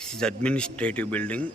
This is administrative building,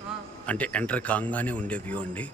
అంటే ఎంటర్ కాగానే ఉండే వ్యూ అండి.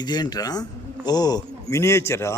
ఇదేంట్రా? ఓ మినియేచరా,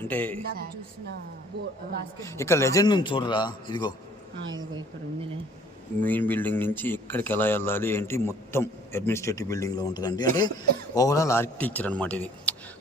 అంటే ఇక్కడ లెజెండ్ ఉంది చూడరా. ఇదిగో మెయిన్ బిల్డింగ్ నుంచి ఇక్కడికి ఎలా వెళ్ళాలి ఏంటి మొత్తం అడ్మినిస్ట్రేటివ్ బిల్డింగ్లో ఉంటుందండి. అంటే ఓవరాల్ ఆర్కిటెక్చర్ అనమాట ఇది.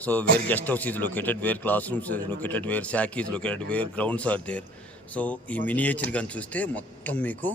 So where guest house is located, where class rooms is located, where shack is located, where grounds are there. So ఈ మినియేచర్ కానీ చూస్తే మొత్తం మీకు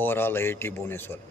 ఓవరాల్ ఐఐటి భువనేశ్వర్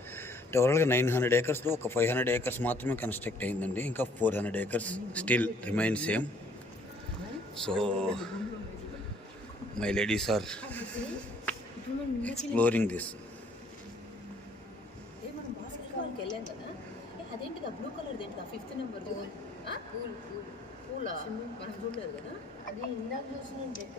అంటే ఓవరాల్గా 900 acresలో ఒక 500 acres మాత్రమే కన్స్ట్రక్ట్ అయిందండి. ఇంకా 400 acres still remain same. So my ladies are exploring this.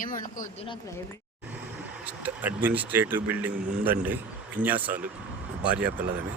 ఏమనుకోవద్దు, నాకు లైబ్రరీ అడ్మినిస్ట్రేటివ్ బిల్డింగ్ ముందండి విన్యాసాలు భార్యా పిల్లలవి.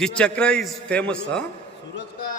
దిస్ చక్ర ఈజ్ ఫేమస్. सूरज का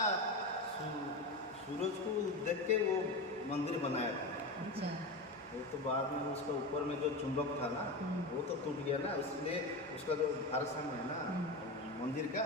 सूरज को देख के वो मंदिर बनाया था। अच्छा। वो तो बाद में उसका ऊपर में जो चुंबक था ना वो तो टूट गया ना, इसलिए उसका जो भारसाम है ना मंदिर का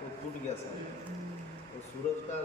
वो टूट गया सर। तो सूरज का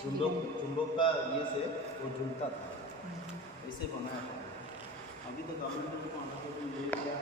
चुंबक का ये से वो झुलता था, ऐसे बनाया था। अभी तो गवर्नमेंट ने ले लिया,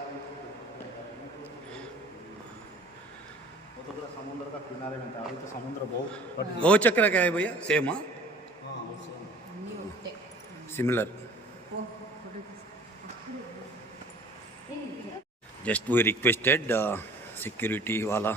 वो तो पूरा समुद्र का किनारे में था। अभी तो समुद्र बहुत वो चक्र क्या है भैया? सेम? हाँ similar. Just we requested security wala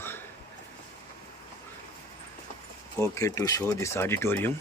okay to show this auditorium.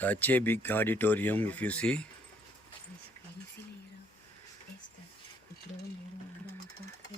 Such a big auditorium if you see.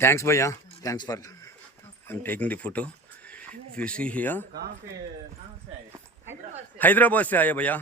Thanks bhaiya, thanks for I'm taking the photo. If you see here, Hyderabad se aaya bhaiya,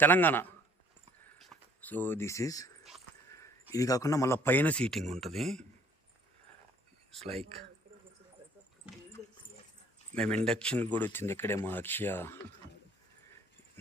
Telangana. So this is, ఇది కాకుండా మళ్ళీ పైన సీటింగ్ ఉంటుంది. It's like మేము ఇండక్షన్ కూడా వచ్చింది ఇక్కడే మా అక్షయ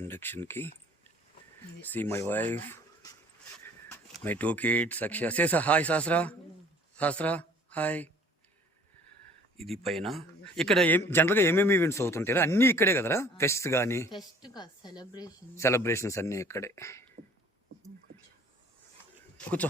ఇండక్షన్కి. See my wife, my 2 kids, Akshaya. Say hi Shastra, Shastra hi. ఇది పైన. ఇక్కడ జనరల్గా ఏమేమి ఈవెంట్స్ అవుతుంటారా? అన్నీ ఇక్కడే కదరా? ఫెస్ట్ కానీ సెలబ్రేషన్స్ అన్నీ ఇక్కడే. కూర్చో.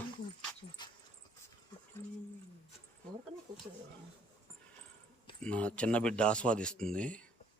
నా చిన్న బిడ్డ ఆస్వాదిస్తుంది.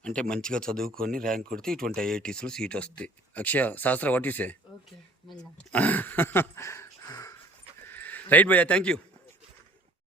అంటే మంచిగా చదువుకొని ర్యాంక్ కొడితే ఇటువంటి ఐఐటీస్లో సీట్ వస్తాయి. అక్షయ శాస్త్ర వాట్ యు సే? రైట్ భయ్యా, థ్యాంక్ యూ.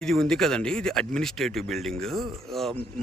ఇది ఉంది కదండి, ఇది అడ్మినిస్ట్రేటివ్ బిల్డింగ్.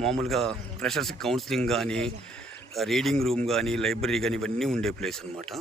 మామూలుగా ఫ్రెషర్స్ కౌన్సిలింగ్ కానీ, రీడింగ్ రూమ్ కానీ, లైబ్రరీ కానీ ఇవన్నీ ఉండే ప్లేస్ అనమాట.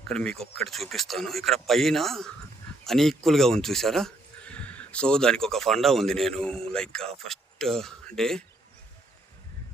ఇక్కడ మీకు ఒక్కటి చూపిస్తాను. ఇక్కడ పైన అన్ఈక్వల్గా ఉంది చూసారా? సో దానికి ఒక ఫండా ఉంది. నేను లైక్ ఫస్ట్ డే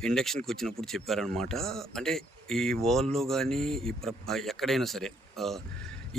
ఇండక్షన్కి వచ్చినప్పుడు చెప్పారనమాట. అంటే ఈ వరల్డ్లో కానీ ఎక్కడైనా సరే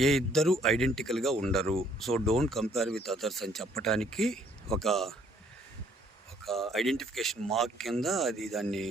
ఏ ఇద్దరు ఐడెంటికల్గా ఉండరు. So don't compare with others అని చెప్పడానికి ఒక ఐడెంటిఫికేషన్ మార్క్ కింద అది దాన్ని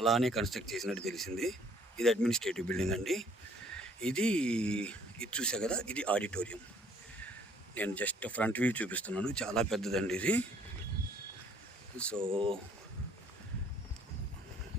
అలానే కన్స్ట్రక్ట్ చేసినట్టు తెలిసింది. ఇది అడ్మినిస్ట్రేటివ్ బిల్డింగ్ అండి. ఇది చూసా కదా, ఇది ఆడిటోరియం. నేను జస్ట్ ఫ్రంట్ వ్యూ చూపిస్తున్నాను, చాలా పెద్దదండి ఇది. సో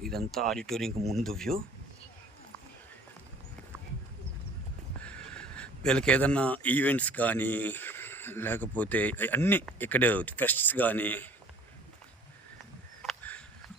ఇదంతా ఆడిటోరియంకి ముందు వ్యూ. వీళ్ళకి ఏదన్నా ఈవెంట్స్ కానీ లేకపోతే అన్నీ ఇక్కడే ఫెస్ట్స్ కానీ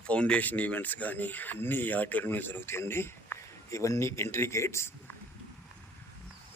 ఫౌండేషన్ ఈవెంట్స్ కానీ అన్నీ ఈ ఆడిటోరియంలో జరుగుతాయండి. ఇవన్నీ entry gates.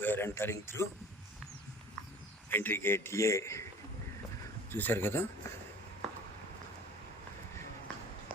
We're entering through entry gate A. చూశారు కదా,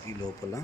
ఈ లోపల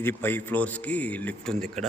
ఇది పై ఫ్లోర్స్కి లిఫ్ట్ ఉంది. ఇక్కడ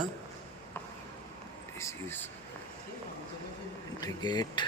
దిస్ ఈజ్ ఎంట్రీ గేట్.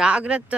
జాగ్రత్త.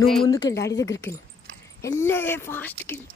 నువ్వు ముందుకెళ్ళి డాడీ దగ్గరికి వెళ్ళే ఫాస్ట్కి వెళ్ళి.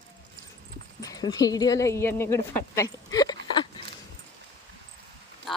వీడియోలో ఇవన్నీ కూడా పడతాయి.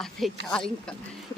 అదే చాలా ఇంకా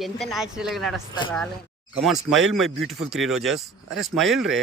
ఎంత న్యాచురల్గా నడుస్తారు వాళ్ళు. కమాన్ స్మైల్ మై బ్యూటిఫుల్ 3 రోజెస్. అరే స్మైల్ రే.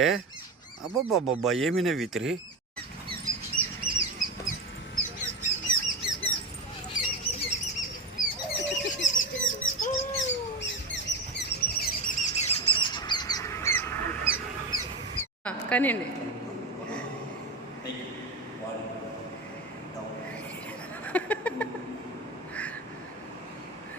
అబ్బాబ్బాబ్బా ఏమినవి 3. కానివ్వండి.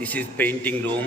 This is painting room.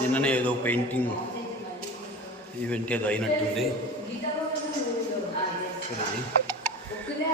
నిన్ననే ఏదో పెయింటింగ్ ఈవెంట్ ఏదో అయినట్టుంది.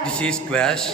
This is squash.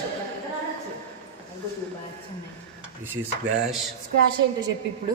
This is squash. Squash ఏంటో చెప్పి ఇప్పుడు.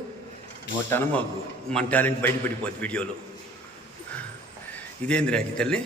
మొట్టాను మాకు మన టాలెంట్ బయట పడిపోద్ది వీడియోలో. ఇదేంది రాకి తల్లి?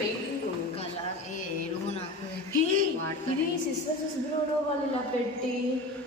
ఇది సిస్టర్స్ బ్రూనో వాళ్ళు ఇలా పెట్టి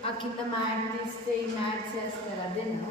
ఆ కింద మ్యాట్ తీస్తే మ్యాట్స్ వేస్తారు అదేనా?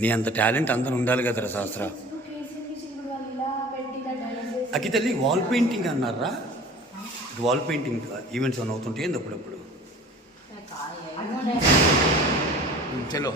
నీ అంత టాలెంట్ అందరూ ఉండాలి కదరా శాస్త్ర. అకి తల్లి వాల్ పెయింటింగ్ అన్నారా? వాల్ పెయింటింగ్ ఈవెంట్స్ ఏమైనా అవుతుంటాయి ఏంది అప్పుడప్పుడు? చలో.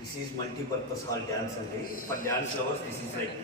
This is multi-purpose hall dance and for dance lovers this is right.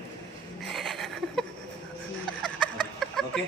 Okay.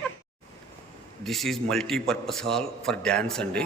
This is multi-purpose hall for dance and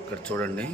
ఇక్కడ చూడండి.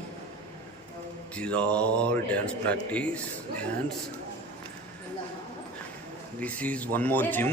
These all dance practice dance. This is one more gym.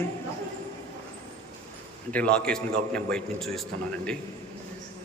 అంటే lock వేసింది కాబట్టి నేను బయట నుంచి చూపిస్తున్నానండి.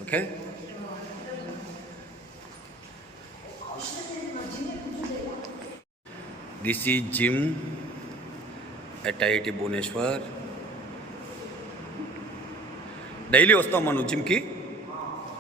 Okay. This is gym at IIT Bhubaneswar. Daily వస్తాం మనం జిమ్కి.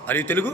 Are you Telugu?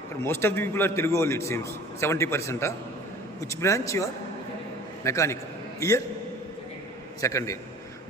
ఇక్కడ most of the people are Telugu only it seems. 70%. Which branch you are? Mechanic. Year? Second year.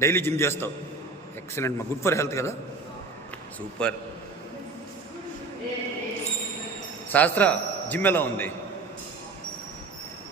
Daily gym చేస్తావు. ఎక్సలెంట్ మా. గుడ్ ఫర్ హెల్త్ కదా. Super. Shastra gym ఎలా ఉంది?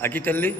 అకి తల్లి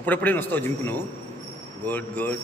అప్పుడప్పుడేనా వస్తావు జిమ్కు నువ్వు? Good good.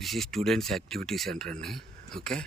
దిస్ ఈ స్టూడెంట్స్ యాక్టివిటీ సెంటర్ అండి. ఓకే.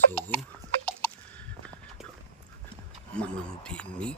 సో మనం దీన్ని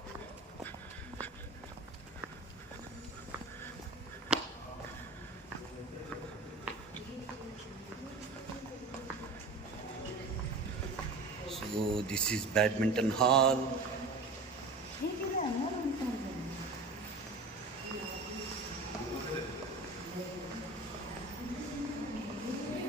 this is badminton hall.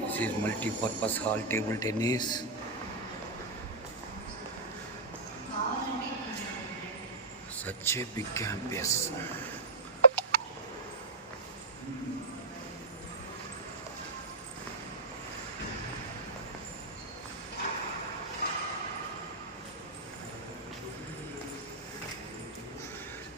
This is multi-purpose hall, table tennis. Such a big campus.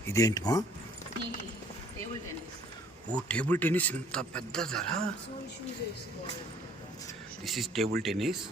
ఇదేంటి మా? ఓ టేబుల్ టెన్నిస్ ఇంత పెద్దదరా? This is table tennis.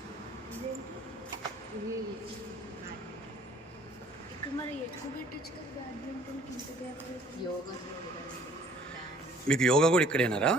మీకు యోగా కూడా ఇక్కడేనారా?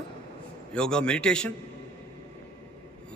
యోగా మెడిటేషన్.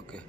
ఓకే.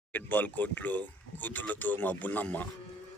బాస్కెట్బాల్ కోర్టులో కూతుళ్ళతో మా బున్నమ్మ